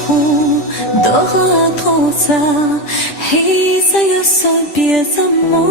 strachu dochodzę i ja sobie za mną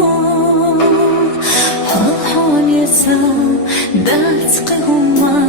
Honhonie sam dać qehuma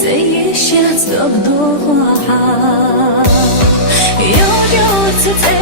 seyishia zabdoha yo tete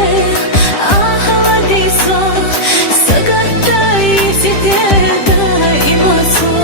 ahadisa sagata yisiteda imaso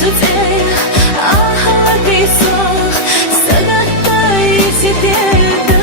Today, I had this song, said that I